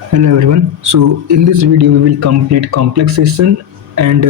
Hello everyone. So in this video we will complete complexation and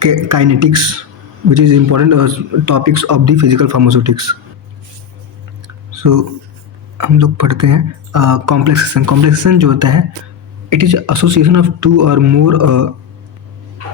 kinetics, which is important topics of the physical pharmaceutics. So हम लोग पढ़ते हैं complexation. Complexation जो होता है it is association of two और more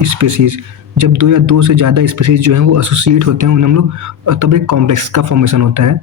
species. जब दो या दो से ज़्यादा स्पेसीज जो हैं वो एसोसिएट होते हैं उन्हें हम लोग तब एक कॉम्प्लेक्स का फॉर्मेशन होता है,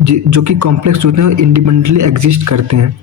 जो कि कॉम्प्लेक्स होते हैं इंडिपेंडेंटली एग्जिस्ट करते हैं।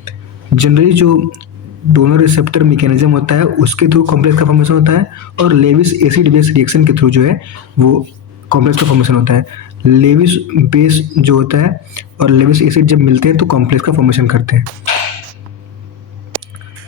जनरली जो डोनर रिसेप्टर मैकेनिज्म होता है उसके थ्रू कॉम्प्लेक्स का फॉर्मेशन होता है, और लेविस एसिड बेस रिएक्शन के थ्रू जो है वो कॉम्प्लेक्स का फॉर्मेशन होता है। लेविस बेस जो होता है और लेविस एसिड जब मिलते हैं तो कॉम्प्लेक्स का फॉर्मेशन करते हैं।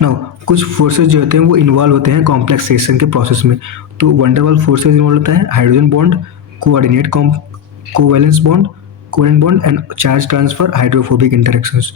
नाउ कुछ फोर्सेस जो होते हैं वो इन्वॉल्व होते हैं कॉम्प्लेक्सेशन के प्रोसेस में। तो वंडरवाल फोर्सेस इन्वॉल्व होता है, hydrogen bond, coordinate covalence bond, covalent bond and charge transfer, hydrophobic interactions.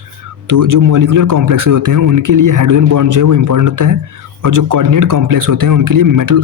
तो जो मॉलिक्यूलर कॉम्प्लेक्सेस होते हैं उनके लिए हाइड्रोजन बॉन्ड जो है वो इंपॉर्टेंट होता है, और जो कोऑर्डिनेट कॉम्प्लेक्स होते हैं उनके लिए मेटल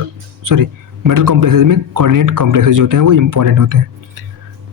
कॉम्प्लेक्सेस में कोऑर्डिनेट कॉम्प्लेक्सेस जो होते हैं वो इंपॉर्टेंट होते हैं।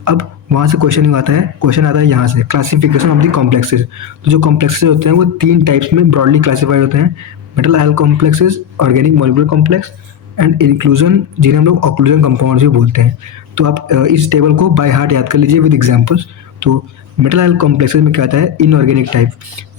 अब वहाँ से क्वेश्चन आता है यहाँ से क्लासिफिकेशन ऑफ द कॉम्प्लेक्सेस। तो जो कॉम्प्लेक्सेस होते हैं वो तीन टाइप्स में ब्रॉडली क्लासिफाई होते हैं: metal oil complexes, organic molecular complex and inclusion, जिन्हें हम लोग ऑक्लूजन कंपाउंड्स भी बोलते हैं। तो आप इस टेबल को बाय हार्ट याद कर लीजिए विद एग्जांपल्स। तो मेटल आयल कॉम्प्लेक्सेस में क्या आता है? Inorganic type.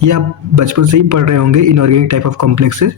ये आप बचपन से ही पढ़ रहे होंगे, inorganic type of complexes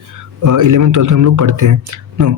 11th 12th में हम लोग पढ़ते हैं। नो,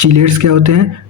चिलेट्स क्या होते हैं?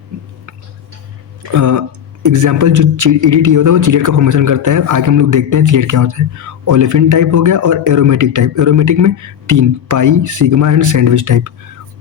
एग्जाम्पल जो ईडीटी होता है वो चिलेट का फॉर्मेशन करता है। आगे हम लोग देखते हैं चिलेट क्या होता है। ओलेफिन टाइप हो गया, और एरोमेटिक टाइप। एरोमेटिक में 3 pi, sigma and sandwich type.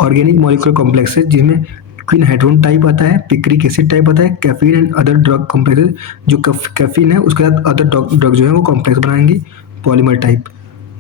Organic molecular complexes जिसमें क्वीन हाइड्रोन टाइप आता है, पिक्रिक एसिड टाइप आता है, caffeine and other drug complexes. जो कैफीन है उसके साथ अदर ड्रग जो है वो कॉम्प्लेक्स बनाएंगे, पॉलीमर टाइप।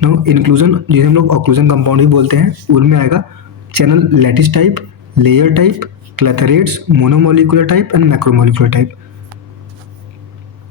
नो, इंक्लूजन जिसे हम लोग ऑक्लूजन कंपाउंड भी बोलते हैं, उनमें आएगा channel lattice type, layer type, clathrates, monomolecular type and macromolecular type.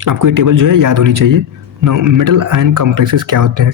आपको ये टेबल जो है याद होनी चाहिए। नाउ मेटल आयन कॉम्प्लेक्सेस क्या होते हैं?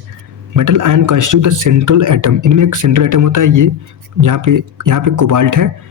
Metal ion constitute the central atom. इनमें एक सेंट्रल एटम होता है, ये यहाँ पे कोबाल्ट है,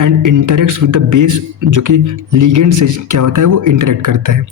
and interacts with the base, जो कि लिगेंड से क्या होता है वो इंटरेक्ट करता है,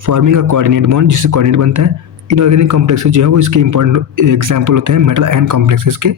फॉर्मिंग अ कोऑर्डिनेट बॉन्ड, जिससे कोऑर्डिनेट बनता है। इनऑर्गेनिक कॉम्प्लेक्सेस जो है वो इसके इंपॉर्टेंट एग्जाम्पल होते हैं मेटल आयन कॉम्प्लेक्सेस के।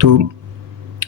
तो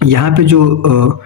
यहाँ पे जो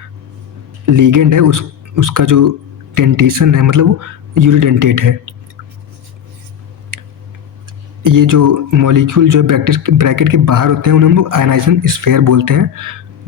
लिगेंड है उसका जो टेंटेशन है, मतलब वो यूरिडेंटेट है। ये जो मॉलिक्यूल जो ब्रैकेट के बाहर होते हैं उन्हें हम लोग आयनाइजेशन स्फीयर बोलते हैं,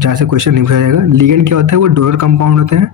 जहाँ से क्वेश्चन नहीं पूछा जाएगा। लिगेंड क्या होता है? वो डोनर कंपाउंड होते हैं।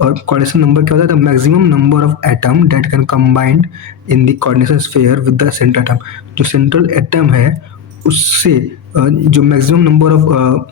और कोऑर्डिनेशन नंबर क्या होता है? The maximum number of atom that can combined in the coordination sphere with the central atom. जो सेंट्रल एटम है उससे जो मैक्सिमम नंबर ऑफ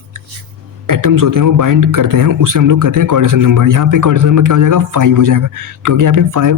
एटम्स होते हैं वो बाइंड करते हैं, उसे हम लोग कहते हैं कोऑर्डिनेशन नंबर। यहाँ पे कोऑर्डिनेशन नंबर क्या हो जाएगा? 5 हो जाएगा, क्योंकि यहाँ पे 5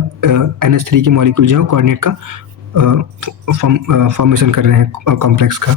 NH3 के मॉलिक्यूल जो है कोऑर्डिनेट का फॉर्मेशन कर रहे हैं कॉम्प्लेक्स का।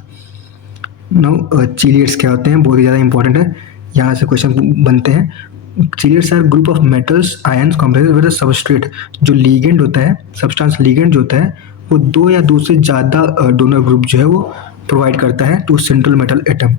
नाउ चिलेट्स क्या होते हैं? बहुत ही ज़्यादा इंपॉर्टेंट है, यहाँ से क्वेश्चन बनते हैं। Chelates are group of metals ions complex with substrate. जो लीगेंड होता है, सब्सटेंस लीगेंड जो होता है, वो 2 या 2 से ज़्यादा डोनर ग्रुप जो है वो प्रोवाइड करता है टू सेंट्रल मेटल एटम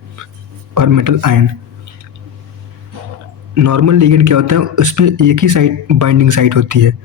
और मेटल आयन। नॉर्मल लिगेंड क्या होता है? उसमें एक ही साइड बाइंडिंग साइट होती है,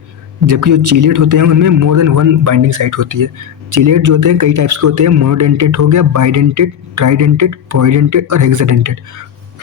जबकि जो चिलेट होते हैं उनमें मोर देन 1 बाइंडिंग साइट होती है। चिलेट जो होते हैं कई टाइप्स के होते हैं, मोनोडेंटेट हो गया, बाइडेंटेट, ट्राइडेंटेट, पॉलीडेंटेट और हेक्साडेंटेट।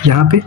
यहाँ पे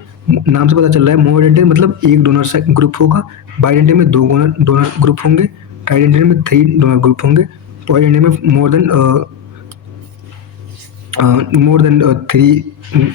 नाम से पता चल रहा है मोनोडेंटेट मतलब एक डोनर ग्रुप होगा, बाइडेंटेट में 2 डोनर ग्रुप होंगे, ट्राइडेंटेट में 3 डोनर ग्रुप होंगे, पॉलीडेंटेट में मोर देन 3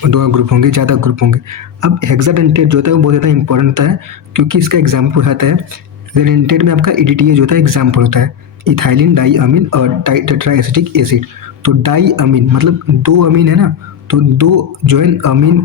डोनर ग्रुप होंगे, ज़्यादा ग्रुप होंगे। अब हेक्साडेंटेट जो होता है वो बहुत ज़्यादा इंपॉर्टेंट होता है, क्योंकि इसका एग्जाम्पल आता है हेक्साडेंटेट में आपका EDTA जो होता है एग्जाम्पल होता है, इथाइलिन डाई अमीन और टेट्राएसिटिक एसिड। तो डाई अमीन मतलब 2 अमीन है ना, तो 2 जॉइन अमीन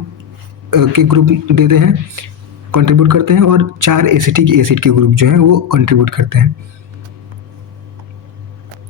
के ग्रुप देते हैं, कंट्रीब्यूट करते हैं, और 4 एसिटिक एसिड के ग्रुप जो हैं वो कंट्रीब्यूट करते हैं।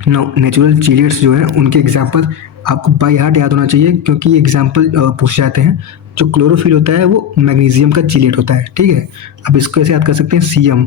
नेचुरल चिलेट्स जो हैं उनके एग्जाम्पल आपको बाय हार्ट याद होना चाहिए, क्योंकि एग्जाम्पल पूछे जाते हैं। जो क्लोरोफिल होता है वो मैग्नीशियम का चिलेट होता है, ठीक है। अब इसको ऐसे याद कर सकते हैं, CM।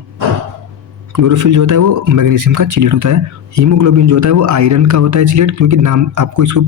क्लोरोफिल जो होता है वो मैग्नीशियम का चिलेट होता है। हीमोग्लोबिन जो होता है वो आयरन का होता है चिलेट, क्योंकि नाम आपको इसको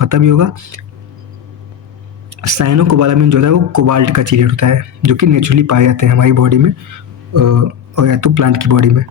पता भी होगा। साइनोकोबालामिन जो होता है वो कोबाल्ट का चिलेट होता है, जो कि नेचुरली पाए जाते हैं हमारी बॉडी में और या तो प्लांट की बॉडी में।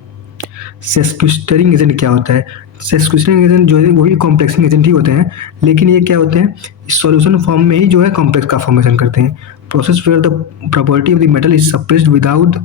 सेक्वेस्टरिंग एजेंट क्या होता है? सब्स्टिट्यूशन एजेंट जो है वो भी कॉम्प्लेक्सिंग एजेंट ही होते हैं, लेकिन ये क्या होते हैं, सॉल्यूशन फॉर्म में ही जो है कॉम्प्लेक्स का फॉर्मेशन करते हैं। Process where the property of the metal is suppressed without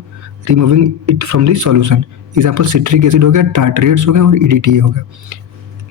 removing it from the solution. Example citric acid हो गया, टार्टरेट्स हो गया और EDTA हो गया।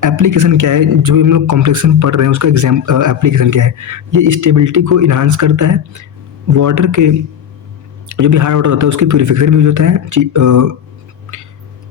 एप्लीकेशन क्या है, जो हम लोग कॉम्प्लेक्सन पढ़ रहे हैं उसका एप्लीकेशन क्या है, ये स्टेबिलिटी को इन्हांस करता है, वाटर के जो भी हार्ड वाटर होता है उसके प्योरीफिकेशन में यूज होता है,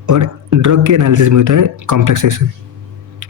और ड्रग के एनालिसिस में होता है कॉम्प्लेक्सेशन।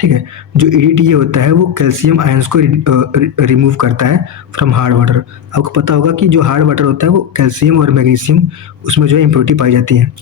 ठीक है, जो EDTA होता है वो कैल्शियम आयंस को रिमूव करता है फ्रॉम हार्ड वाटर। आपको पता होगा कि जो हार्ड वाटर होता है वो कैल्शियम और मैग्नीशियम उसमें जो है इम्प्योरिटी पाई जाती है।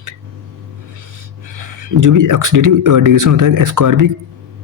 जो भी ऑक्सीडेटिव डिग्रेडेशन होता है एस्कॉर्बिक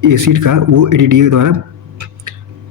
एसिड का, वो EDTA के द्वारा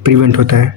प्रिवेंट होता है।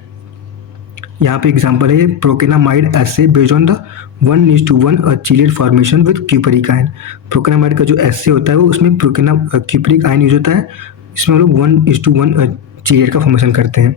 यहाँ पे एग्जांपल है procainamide essay based on the 1:1 चीलेट formation with cupric ion. Procainamide का जो एसे होता है वो उसमें क्यूपरिक आयन यूज होता है, इसमें हम लोग 1:1 चीलेट का फॉर्मेशन करते हैं।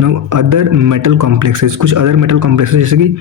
नाउ अदर मेटल कॉम्प्लेक्सेस, कुछ अदर मेटल कॉम्प्लेक्सेस जैसे कि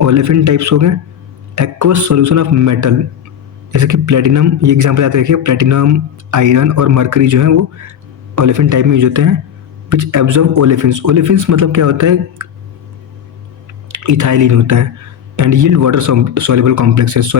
ओलेफिन टाइप्स हो गए, एक्वस सॉल्यूशन ऑफ मेटल जैसे कि प्लेटिनम, ये एग्जांपल याद रखिए, प्लेटिनम, आयरन और मरकरी जो है वो ओलेफिन टाइप में यूज होते हैं। विच एब्जॉर्ब ओलेफिन्स, ओलेफिन्स मतलब क्या होता है, इथाइलिन होता है, and yield water soluble complexes.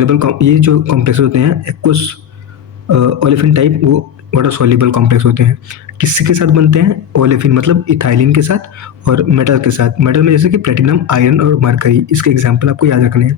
ये जो कॉम्प्लेक्सेस होते हैं एक्वस ओलेफिन टाइप, वो वाटर सॉल्युबल कॉम्प्लेक्स होते हैं। किसके साथ बनते हैं, ओलेफिन मतलब इथाइलिन के साथ और मेटल के साथ। मेटल में जैसे कि प्लेटिनम, आयरन और मरकरी, इसके एग्जाम्पल आपको याद रखने हैं।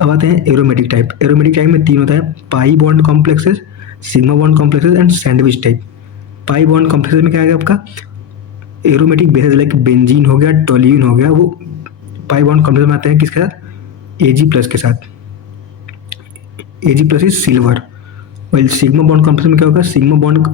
अब आते हैं एरोमेटिक टाइप। एरोमेटिक टाइप में 3 होता है, pi bond complexes, sigma bond complexes and sandwich type. Pi bond complexes में क्या आएगा आपका, एरोमेटिक बेसेस लाइक बेंजीन हो गया, टोल्यून हो गया, वो पाई बॉन्ड कॉम्प्लेक्स में आते हैं किसके साथ, Ag+ के साथ। Ag+ is silver. Well sigma bond complex में क्या होगा, सिग्मा बॉन्ड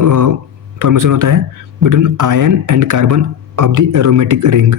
फॉर्मेशन होता है between ion and carbon of the aromatic ring.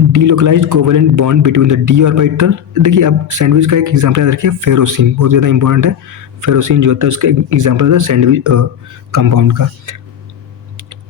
Delocalised covalent bond between the D orbital. देखिए आप सैंडविच का एक एग्जांपल याद रखिए, फेरोसिन बहुत ज़्यादा इंपॉर्टेंट है। फेरोसिन जो होता है उसका एग्जांपल था सैंडविच कंपाउंड का।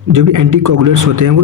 जो भी एंटीकोगुलेंट्स होते हैं वो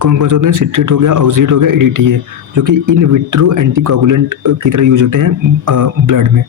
कौन कौन से होते हैं, सिट्रेट हो गया, ऑक्सीडेट हो गया, EDTA, जो कि इन विट्रो एंटीकोगुलेंट की तरह यूज होते हैं ब्लड में।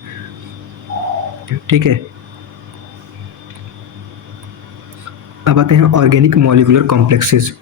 ठीक है, अब आते हैं ऑर्गेनिक मॉलिक्यूलर कॉम्प्लेक्सेस।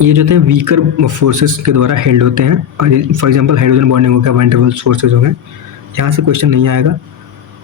ये जो होते हैं वीकर फोर्सेस के द्वारा हेल्ड होते हैं, फॉर एग्जांपल हाइड्रोजन बॉन्डिंग हो गया, वैन डेर वाल्स फोर्सेस हो गए। यहाँ से क्वेश्चन नहीं आएगा।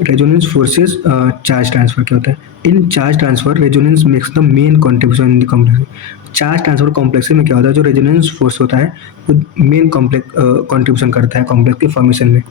रेजोनेंस फोर्सेस, चार्ज ट्रांसफर क्या होता है, in charge transfer resonance makes the main contribution in the complex. Charge transfer complex में क्या होता है, जो रेजोनेंस फोर्स होता है वो मेन कॉन्ट्रीब्यूशन करता है कॉम्प्लेक्स के फॉर्मेशन में।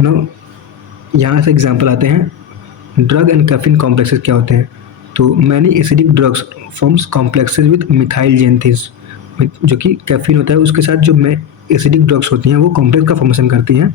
नो यहाँ से एग्जाम्पल आते हैं, ड्रग एंड कैफीन कॉम्प्लेक्सेस क्या होते हैं, तो many acidic drugs forms complexes with methyl xanthines, जो कि कैफीन होता है उसके साथ जो एसिडिक ड्रग्स होती हैं वो कॉम्प्लेक्स का फॉर्मेशन करती हैं,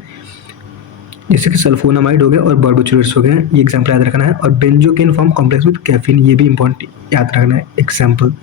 जैसे कि सल्फोनामाइड हो गया और बार्बिटूरेट्स हो गए, ये एग्जाम्पल याद रखना है। और benzocaine form complex with caffeine, ये भी इंपॉर्टेंट याद रखना है एग्जाम्पल।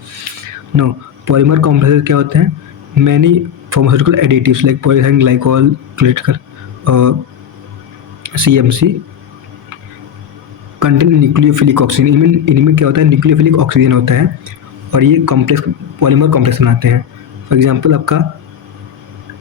नो पॉलीमर कॉम्प्लेक्सेस क्या होते हैं, many pharmaceutical additives like polyethylene glycol, CMC contain nucleophilic oxygen. इनमें क्या होता है, न्यूक्लियोफिलिक ऑक्सीजन होता है और ये कॉम्प्लेक्स पॉलीमर कॉम्प्लेक्स बनाते हैं। फॉर एग्जांपल आपका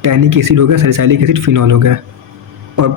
टैनिक एसिड हो गया, सैलिसाइलिक एसिड, फिनॉल हो गया। और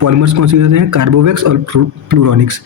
पॉलीमर्स कौन से होते हैं, कार्बोवैक्स और प्लूरोनिक्स।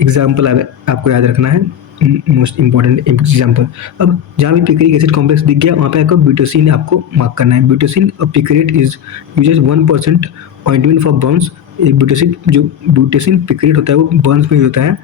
एग्जाम्पल आपको याद रखना है, मोस्ट इंपॉर्टेंट एग्जाम्पल। अब जहाँ भी पिक्रिक एसिड कॉम्प्लेक्स दिख गया वहाँ पे आपको ब्यूटेसिन आपको मार्क करना है। Butesin picrate is uses 1% ointment for burns. Butesin picrate होता है वो बर्न्स में होता है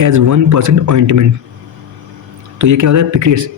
एज 1% ऑइंटमेंट। तो ये क्या होता है,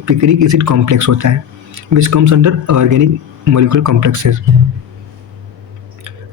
पिक्रिक एसिड कॉम्प्लेक्स होता है which comes under organic molecular complexes.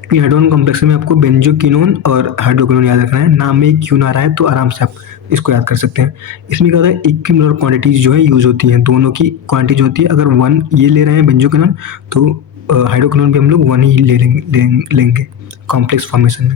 Hydrogen complex में आपको बेंजोक्विनोन और हाइड्रोक्विनोन याद रखना है, नाम में क्यों ना रहा है तो आराम से आप इसको याद कर सकते हैं। इसमें क्या होता है, इक्विमोलर क्वांटिटीज जो है यूज होती हैं, दोनों की क्वांटिटी होती है। अगर 1 ये ले रहे हैं बेंजोक्विनोन तो हाइड्रोक्विनोन भी हम लोग 1 ही लेंगे कॉम्प्लेक्स फॉर्मेशन में।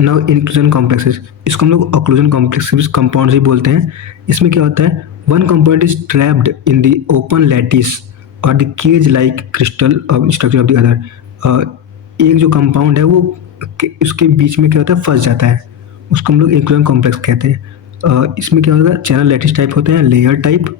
नाउ इंक्लूजन कॉम्प्लेक्सेस, इसको हम लोग ऑक्लूजन कॉम्प्लेक्सेस कंपाउंड ही बोलते हैं। इसमें क्या होता है, one compound is trapped in the open lattice और the cage like crystal structure of the other. एक जो कंपाउंड है वो उसके बीच में क्या होता है, फंस जाता है, उसको हम लोग इंक्लूजन कॉम्प्लेक्स कहते हैं। इसमें क्या होगा, चैनल लैटिस टाइप होते हैं, लेयर टाइप,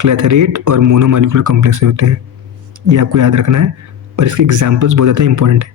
क्लेथरेट और मोनोमोलिकुलर कॉम्प्लेक्स होते हैं, ये आपको याद रखना है। और इसके एग्जाम्पल्स बहुत ज़्यादा इंपॉर्टेंट है।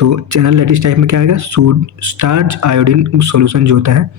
तो चैनल लैटिस टाइप में क्या आएगा, स्टार्च आयोडीन सॉल्यूशन जो होता है,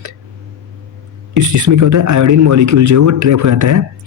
इसमें क्या होता है, आयोडीन मॉलिक्यूल जो है वो ट्रैप हो जाता है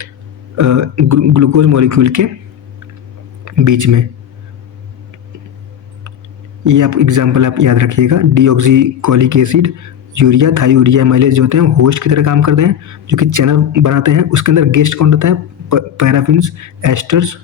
ग्लूकोज मॉलिक्यूल के बीच में। ये आप एग्जाम्पल आप याद रखिएगा, डीऑक्सीकोलिक एसिड, यूरिया, थाईयूरिया एमाइलेज जो होते हैं होस्ट की तरह काम करते हैं, जो कि चैनल बनाते हैं। उसके अंदर गेस्ट कौन होता है, पैराफिन्स, एस्टर्स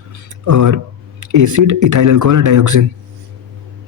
और एसिड, इथाइल अल्कोहल और डाइऑक्सिन।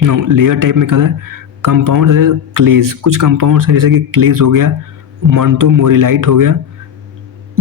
नो लेयर टाइप में क्या है, कंपाउंड है क्लेज, कुछ कंपाउंड्स हैं जैसे कि क्लेज हो गया, मोंटोमोरिलाइट हो गया,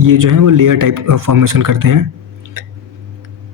ये जो है वो लेयर टाइप फॉर्मेशन करते हैं।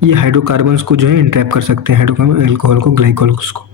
ये हाइड्रोकार्बन्स को जो है इंट्रैप कर सकते हैं, हाइड्रोकार्बन, अल्कोहल को, ग्लाइकोल्स को।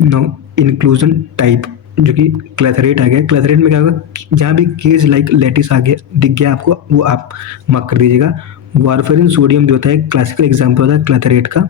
नो इंक्लूजन टाइप जो कि क्लैथरेट आ गया, क्लैथरेट में क्या होगा, जहाँ भी केज लाइक लैटिस आ गया दिख गया आपको, वो आप मार्क कर दीजिएगा। वारफेरिन सोडियम जो होता है क्लासिकल एग्जाम्पल होता है क्लैथरेट का,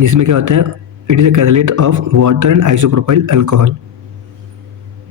जिसमें क्या होता है, it is a clathrate of water and isopropyl alcohol.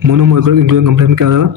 Monomolecular inclusion complex में क्या होगा,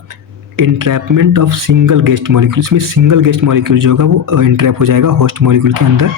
entrapment of single guest molecule, इसमें सिंगल गेस्ट मॉलिक्यूल जो होगा वो इंट्रैप हो जाएगा होस्ट मॉलिक्यूल के अंदर,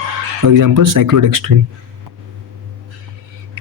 फॉर एग्जाम्पल साइक्लोडेक्स्ट्रिन।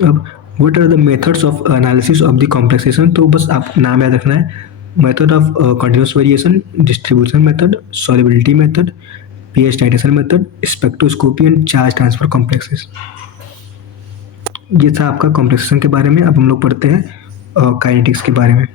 अब what are the methods of analysis of the complexation, तो बस आप नाम याद रखना है, method of continuous variation, distribution method, solubility method, pH titration method, spectroscopy and charge transfer complexes. ये था आपका कॉम्प्लेक्सेशन के बारे में। अब हम लोग पढ़ते हैं काइनेटिक्स के बारे में।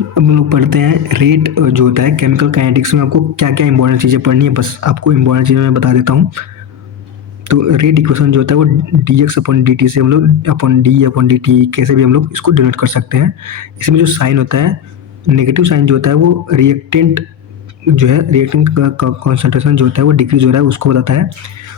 अब हम लोग पढ़ते हैं रेट जो होता है केमिकल काइनेटिक्स में, आपको क्या क्या इंपॉर्टेंट चीज़ें पढ़नी है, बस आपको इंपॉर्टेंट चीज़ें मैं बता देता हूँ। तो रेट इक्वेशन जो होता है वो dx अपॉन dt से हम लोग अपॉन d अपॉन dt कैसे भी हम लोग इसको डिनोट कर सकते हैं। इसमें जो साइन होता है, नेगेटिव साइन जो होता है वो रिएक्टेंट जो है, रिएक्टेंट का कॉन्सेंट्रेशन जो होता है वो डिक्रीज हो रहा है उसको बताता है।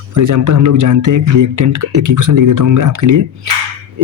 फॉर एग्जांपल हम लोग जानते हैं रिएक्टेंट का एक इक्वेशन लिख देता हूँ मैं आपके लिए,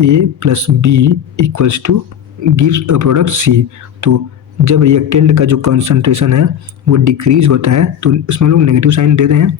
a plus B equals to gives a product c। तो जब रिएक्टेंट का जो कॉन्सेंट्रेशन है वो डिक्रीज होता है तो उसमें हम लोग नेगेटिव साइन देते हैं,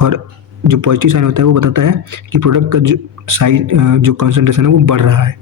और जो पॉजिटिव साइन होता है वो बताता है कि प्रोडक्ट का जो साइज जो कॉन्सेंट्रेशन है वो बढ़ रहा है।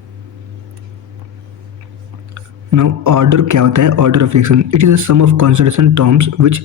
नाउ ऑर्डर क्या होता है, order of reaction, it is a sum of concentration terms which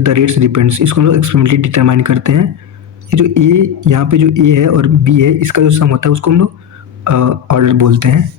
the rates depends. इसको हम लोग एक्सपेरिमेंटली डिटरमाइन करते हैं। ये जो ए यहाँ पे जो ए है और बी है, इसका जो सम होता है उसको हम लोग ऑर्डर बोलते हैं।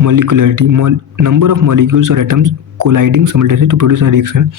मॉलिक्यूलरिटी, नंबर ऑफ मॉलिक्यूल्स और atoms colliding simultaneously to produce a reaction,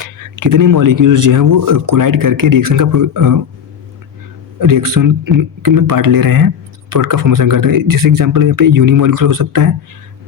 कितने मॉलिक्यूल्स जो हैं वो कोलाइड करके रिएक्शन में पार्ट ले रहे हैं, प्रोडक्ट का फॉर्मेशन करते हैं। जैसे एग्जांपल यहाँ पे यूनिमॉलिक्यूलर हो सकता है,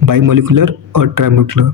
बाईमॉलिक्यूलर और ट्राइमॉलिक्यूलर।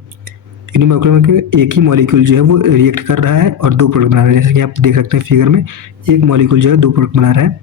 यूनिमॉलिक्यूलर में एक ही मॉलिक्यूल जो है वो रिएक्ट कर रहा है और दो प्रोडक्ट बना रहा है, जैसे कि आप देख सकते हैं फिगर में, एक मॉलिक्यूल जो है दो प्रोडक्ट बना रहा है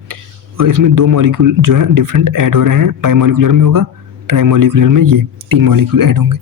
और इसमें दो मॉलिक्यूल जो है डिफरेंट ऐड हो रहे हैं। बाईमॉलिक्यूलर में होगा, ट्राइमॉलिक्यूलर में ये तीन मॉलिक्यूल ऐड होंगे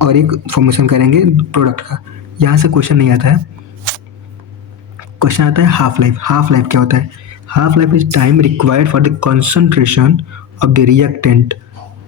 और एक फॉर्मेशन करेंगे प्रोडक्ट का। यहाँ से क्वेश्चन नहीं आता है, क्वेश्चन आता है हाफ लाइफ। हाफ लाइफ क्या होता है, half life is time required for the concentration of the reactant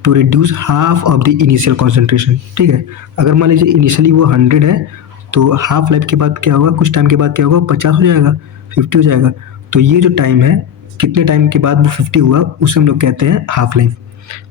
to reduce half of the initial concentration. ठीक है, अगर मान लीजिए इनिशियली वो 100 है तो हाफ लाइफ के बाद क्या होगा, कुछ टाइम के बाद क्या होगा, 50 हो जाएगा, 50 हो जाएगा। तो ये जो टाइम है, कितने टाइम के बाद वो 50 हुआ, उसे हम लोग कहते हैं हाफ लाइफ।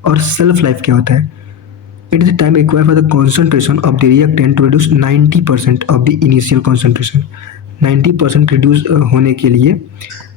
और सेल्फ लाइफ क्या होता है, it is the time required for the concentration of the reactant to reduce 90% of the initial concentration. 90% reduce होने के लिए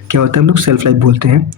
क्या होता है, हम लोग सेल्फ लाइफ बोलते हैं।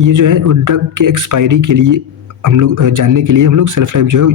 ये जो है ड्रग के एक्सपायरी के लिए हम लोग जानने के लिए हम लोग सेल्फ लाइफ जो है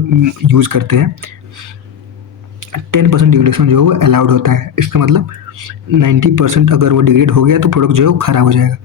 यूज़ करते हैं। 10% डिग्रेडेशन जो है वो अलाउड होता है, इसका मतलब 90% अगर वो डिग्रेड हो गया तो प्रोडक्ट जो है वो खराब हो जाएगा।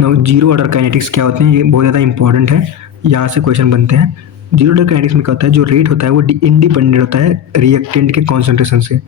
नाउ जीरो ऑर्डर काइनेटिक्स क्या होते हैं, ये बहुत ज़्यादा इंपॉर्टेंट है, यहाँ से क्वेश्चन बनते हैं। जीरो ऑर्डर काइनेटिक्स में क्या होता है, जो रेट होता है वो इंडिपेंडेंट होता है रिएक्टेंट के कॉन्सेंट्रेशन से।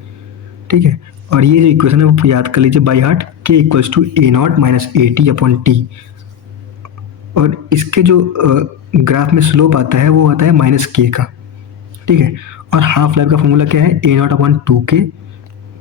ठीक है, और ये जो इक्वेशन है वो याद कर लीजिए by heart, K equals to A naught minus A T upon T. और इसके जो ग्राफ में स्लोप आता है वो आता है माइनस के का। ठीक है, और हाफ लाइफ का फॉर्मूला क्या है, ए नॉट अपॉन 2k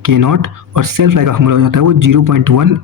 के नॉट, और सेल्फ लाइफ का फॉर्मूला हो जाता है वो 0.1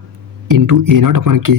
इंटू ए नॉट अपॉन के।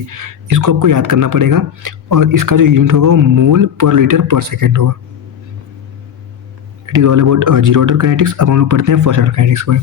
इसको आपको याद करना पड़ेगा, और इसका जो यूनिट होगा वो मोल पर लीटर पर सेकेंड होगा। It is all about zero order kinetics. अब हम लोग पढ़ते हैं फर्स्ट ऑर्डर काइनेटिक्स को।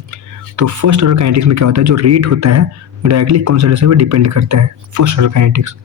तो फर्स्ट ऑर्डर काइनेटिक्स में क्या होता है, जो रेट होता है वो डायरेक्टली कॉन्सेंट्रेशन पे डिपेंड करता है, फर्स्ट ऑर्डर काइनेटिक्स।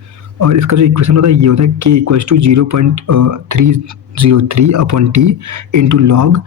और इसका जो इक्वेशन होता है ये होता है के equals to 0.303 upon T into log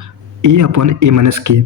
A upon A minus K.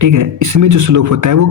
ठीक है। इसमें जो स्लोप होता है वो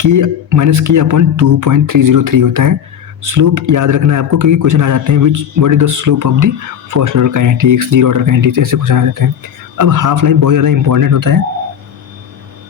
के माइनस के अपॉन 2.303 होता है। स्लोप याद रखना है आपको, क्योंकि क्वेश्चन आ जाते हैं विच what is the slope of the first order kinetics, zero order kinetics, ऐसे क्वेश्चन आ जाते हैं। अब हाफ लाइफ बहुत ज़्यादा इंपॉर्टेंट होता है।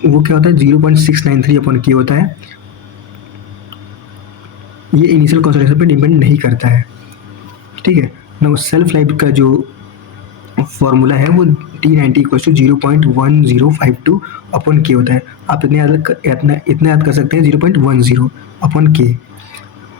वो क्या होता है 0.693 अपॉन के होता है। ये इनिशियल कॉन्सेंट्रेशन पर डिपेंड नहीं करता है, ठीक है ना। सेल्फ लाइफ का जो फॉर्मूला है वो T90 इक्वल टू 0.1052 अपॉन के होता है। आप इतना याद कर सकते हैं 0.10 अपॉन के।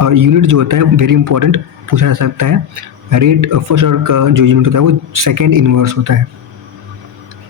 और यूनिट जो होता है वेरी इंपॉर्टेंट पूछा जा सकता है। रेट फर्स्ट ऑर्डर का जो यूनिट होता है वो सेकेंड इनवर्स होता है।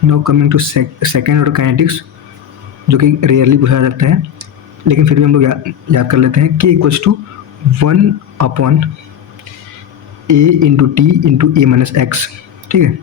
Now coming to second order kinetics, जो कि रेयरली पूछा जा सकता है, लेकिन फिर भी हम लोग याद कर लेते हैं। K equals to 1 upon a into t into a minus x, ठीक है।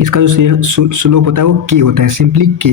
इसका जो स्लोप होता है वो के होता है, सिंपली के।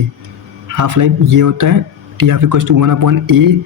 हाफ लाइफ ये होता है t half equals to 1 upon a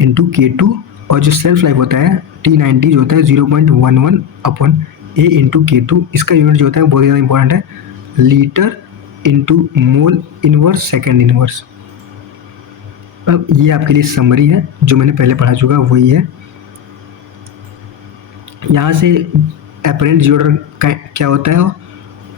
into K2, और जो सेल्फ लाइफ होता है T90 जो होता है 0.11 अपॉन ए इंटू K2। इसका यूनिट जो होता है बहुत ज़्यादा इंपॉर्टेंट है, litre into mole inverse second inverse. अब ये आपके लिए समरी है, जो मैंने पहले पढ़ा चुका वही है। यहाँ से अपरेंट जीरो ऑर्डर क्या होता है,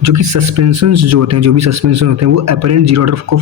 जो कि सस्पेंशन जो होते हैं, जो भी सस्पेंशन होते हैं वो अपरेंट जीरो ऑर्डर को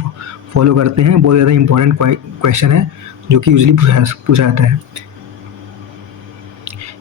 फॉलो करते हैं। बहुत ज़्यादा इंपॉर्टेंट क्वेश्चन है, जो कि यूजली पूछा जाता है।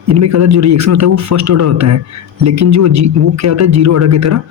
इनमें क्या होता है, जो रिएक्शन होता है वो फर्स्ट ऑर्डर होता है, लेकिन जो वो क्या होता है जीरो ऑर्डर की तरह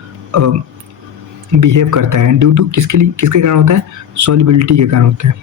बिहेव करता है। ड्यू टू किसके कारण होता है, सॉल्युबिलिटी के कारण होता है।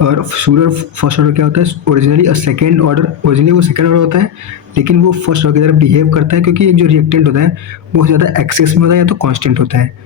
और फर्स्ट ऑर्डर क्या होता है, ओरिजिनली सेकेंड ऑर्डर, ओरिजिनली वो सेकेंड ऑर्डर होता है, लेकिन वो फर्स्ट ऑर्डर की तरह बिहेव करता है, क्योंकि एक जो रिएक्टेंट होता है वो ज़्यादा एक्सेस में होता है या तो कांस्टेंट होता है।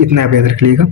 इतना आप याद रख लीजिएगा।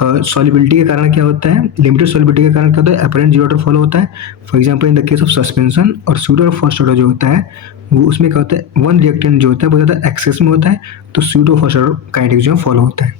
सॉल्युबिलिटी के कारण क्या होता है, लिमिटेड सॉल्युबिलिटी के कारण क्या होता है, अपरेंट जीरो ऑर्डर फॉलो होता है। For example in the case of suspension. और स्यूडो फर्स्ट ऑर्डर जो होता है वो उसमें क्या होता है, वन रिएक्टेंट जो होता है वो ज़्यादा एक्सेस में होता है, तो स्यूडो फर्स्ट ऑर्डर काइनेटिक्स जो फॉलो होता है।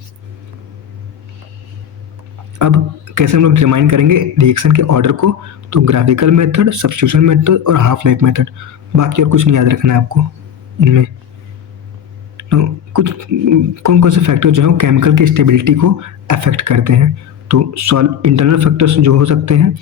अब कैसे हम लोग डिटरमाइन करेंगे रिएक्शन के ऑर्डर को, तो ग्राफिकल मेथड, सब्स्टिट्यूशन मेथड और हाफ लाइफ मेथड, बाकी और कुछ नहीं याद रखना है आपको इनमें। तो कुछ कौन कौन से फैक्टर जो है केमिकल की स्टेबिलिटी को अफेक्ट करते हैं, तो इंटरनल फैक्टर्स जो हो सकते हैं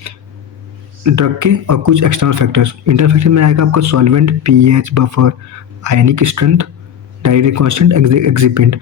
ड्रग के, और कुछ एक्सटर्नल फैक्टर्स। इंटरनल फैक्टर में आएगा आपका सॉल्वेंट, पीएच, बफर, आयनिक स्ट्रेंथ, डायरेक्ट कांस्टेंट, एक्सिपेंट।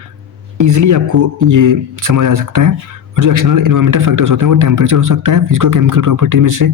इजीली आपको ये समझ आ सकता है। और जो एक्सटर्नल इन्वायरमेंटल फैक्टर्स होते हैं वो टेम्परेचर हो सकता है, फिजिको केमिकल प्रॉपर्टी में से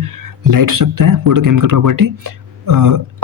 लाइट हो सकता है, photo chemical property,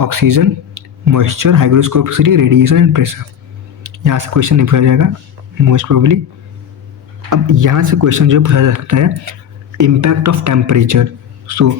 oxygen, moisture, hygroscopicity, radiation and pressure. यहाँ से क्वेश्चन नहीं पूछा जाएगा मोस्ट प्रोबेबली। अब यहाँ से क्वेश्चन जो पूछा जा सकता है इम्पैक्ट ऑफ टेम्परेचर। सो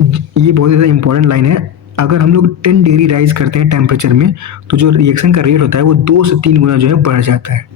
ये बहुत ज़्यादा इंपॉर्टेंट लाइन है। अगर हम लोग 10 डिग्री राइज करते हैं टेम्परेचर में, तो जो रिएक्शन का रेट होता है वो 2 से 3 गुना जो है बढ़ जाता है।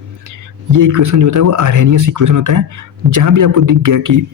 ये इक्वेशन जो होता है वो आर्हेनियस इक्वेशन होता है। जहाँ भी आपको दिख गया कि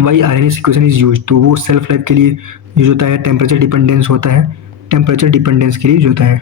why Arrhenius equation is use, तो वो सेल्फ लाइफ के लिए यूज होता है, टेम्परेचर डिपेंडेंस होता है, टेम्परेचर डिपेंडेंस के लिए यूज होता है।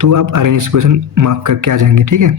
तो आप आर्हेनियस इक्वेशन मार्क करके आ जाएंगे, ठीक है।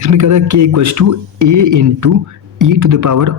इसमें क्या होता है, के equals to a into e to the power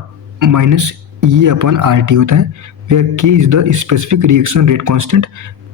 minus e upon r t होता है, where k is the specific reaction rate constant.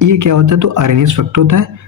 ये क्या होता है, तो आर्हेनियस फैक्टर होता है।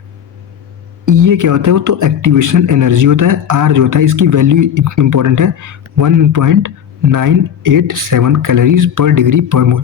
ये क्या होता है, वो तो एक्टिवेशन एनर्जी होता है। आर जो होता है इसकी वैल्यू इंपॉर्टेंट है, 1.987 कैलोरीज पर डिग्री पर mole,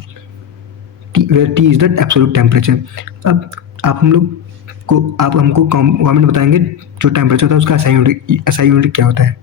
where T is the absolute temperature. अब आप हमको कमेंट बताएंगे जो टेम्परेचर होता है उसका SI यूनिट क्या होता है।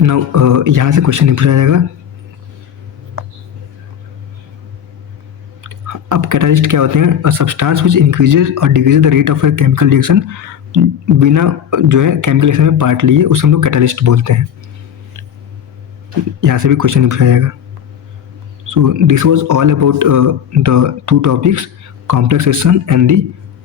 नाउ यहाँ से क्वेश्चन नहीं पूछा जाएगा। अब कैटालिस्ट क्या होते हैं, सब्सटेंस व्हिच इंक्रीजेज और decreases the rate of a chemical reaction बिना जो है केमिकल रिएक्शन में पार्ट लिए, उसे हम लोग कैटालिस्ट बोलते हैं। यहाँ से भी क्वेश्चन नहीं पूछा जाएगा। So this was all about the 2 topics, complexation and the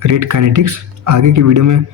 rate kinetics. आगे की वीडियो में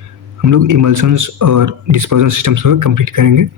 हम लोग इमल्सन्स और डिस्पर्जन सिस्टम्स को कंप्लीट करेंगे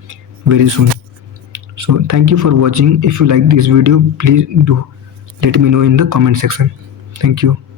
very soon. So thank you for watching. If you like this video please do let me know in the comment section. Thank you.